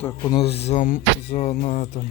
Так, у нас на этом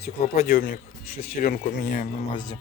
стеклоподъемник. Шестеренку меняем на Мазде.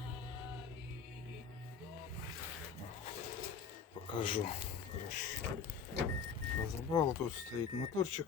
Покажу. Хорошо. Разобрал. Тут стоит моторчик.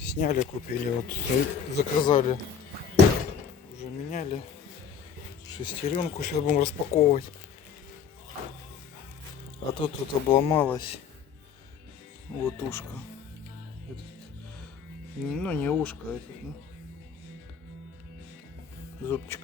Сняли, купили. Вот стоит, заказали. Уже меняли. Шестеренку сейчас будем распаковывать. А тут обломалась вот ушко. Ну не ушко, а этот, ну, зубчик.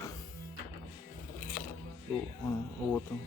Вот он.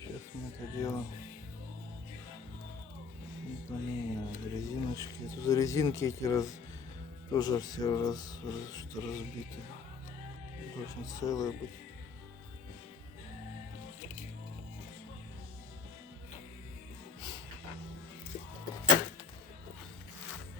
Сейчас мы это делаем. Заменяем резиночки. Тут резинки эти тоже все что разбиты. Должен целый быть.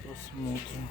Посмотрим.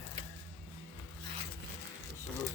Сразу.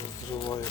Разрываю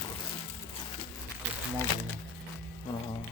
как могу. Ага.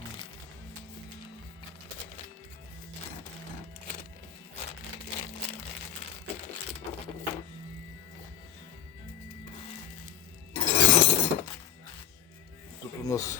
Тут у нас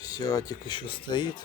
сиатик еще стоит.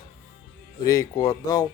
Рейку отдал.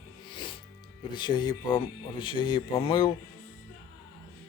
Рычаги помыл.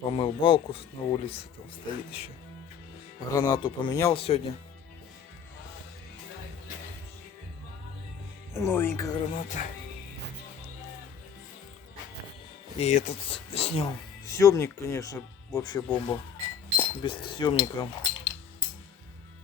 Помыл балку на улице. Там стоит еще. Гранату поменял сегодня. Новенькая граната. И этот снял. Съемник, конечно, вообще бомба. Без съемника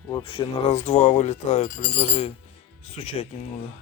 вообще на раз-два вылетают. Блин, даже стучать не надо.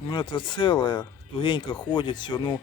Ну это целая. Тугенько ходит все. Ну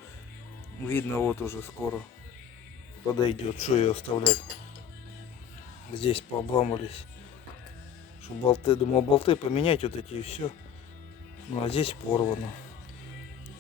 видно, вот уже скоро подойдет. Что ее оставлять? Здесь пообламывались. Что болты, думал, болты поменять вот эти и все. Ну а здесь порвано.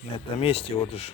На этом месте вот же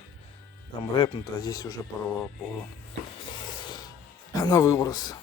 там рэпнуто, а здесь уже порвано. На выброс.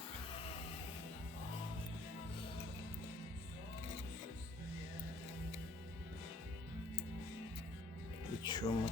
И чё мы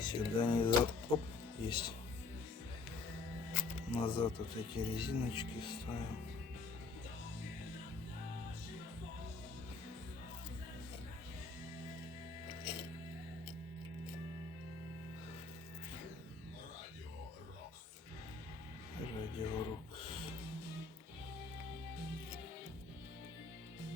сюда не за... Оп, есть. Назад вот эти резиночки ставим. Радио Рокс.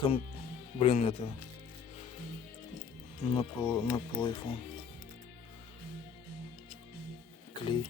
Там, блин, это на пол iPhone. Клей.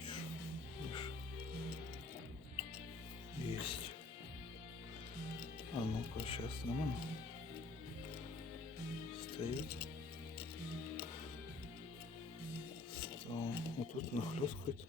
Есть. А ну-ка, сейчас нормально. Стоит. Стал. Вот тут нахлёскает.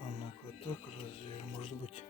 А ну-ка, так разве? Может быть.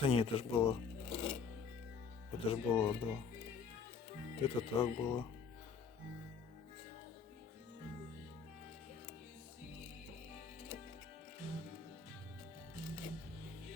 Да нет, это ж было. Это ж было, да. Это так было.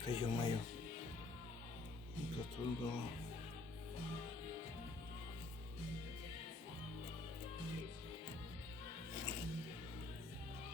Да ё-моё. Это тут было.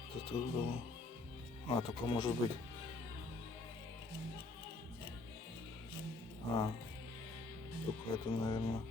Это тут было. А, только может быть. А, только это, наверное,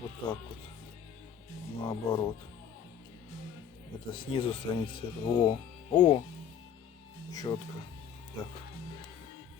вот так вот. Наоборот. Это снизу страница. О, четко. Так.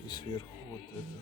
И сверху вот это.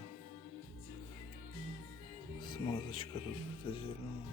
Смазочка тут это зеленая.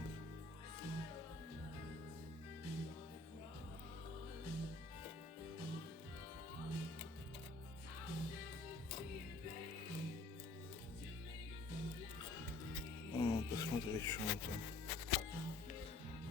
Ну, посмотреть, что он там.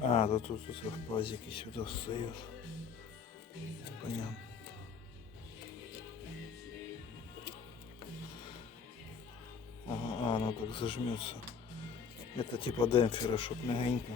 А, да тут в пазике сюда встает. Понятно. Ага, оно так зажмется. Это типа демпфера, чтоб мягенько.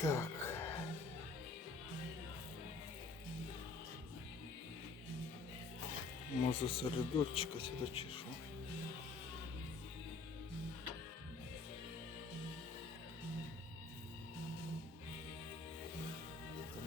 Так. Мазу солидольчика сюда чешу.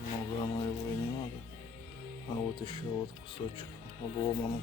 Много оно его и не надо. А вот еще вот кусочек обломанный.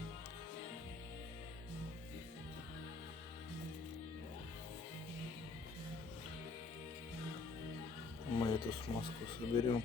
Мы эту смазку соберем,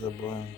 добавим.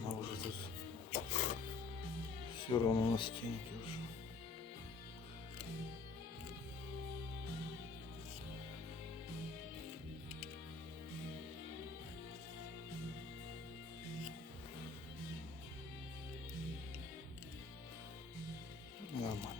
Она уже тут все равно на стенке уже. Нормально.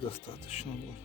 Достаточно будет.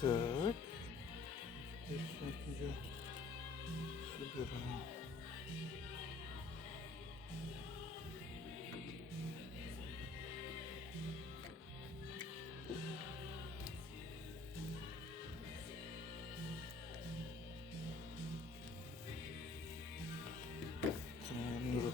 Так. Сейчас я собираем.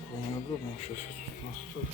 Такое неудобно. Сейчас я тут настою.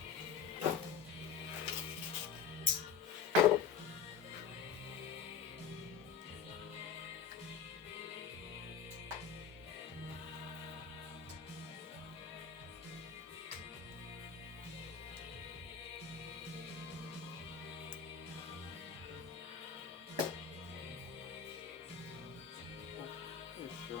И все.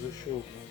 Защелкнул.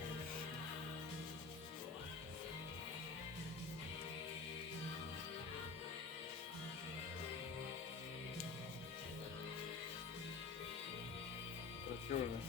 Протерли.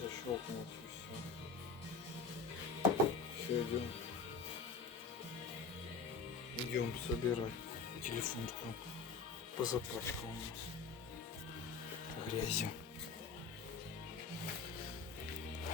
Защелкнулось и все. Все, идем. Идем собирать. Телефон там позапачкал у нас грязью.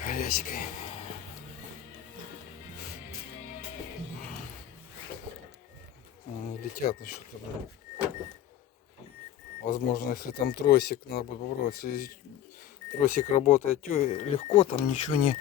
Грязькой. Летят еще туда. Возможно, если там тросик, надо будет попробовать. Если тросик работает легко, там ничего не...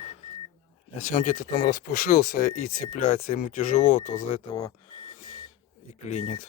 Если он где-то там распушился и цепляется, ему тяжело, то за этого и клинит.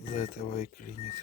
За этого и клинит.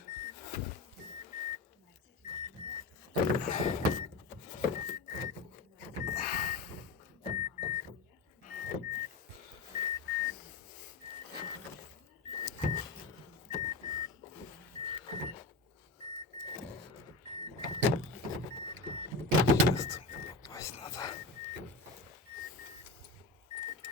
Сейчас там попасть надо.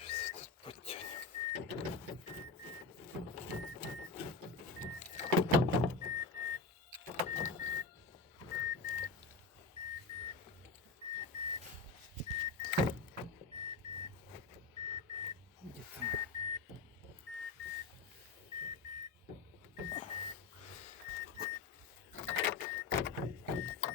Сейчас тут подтянем.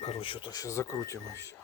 Короче, так сейчас закрутим и все.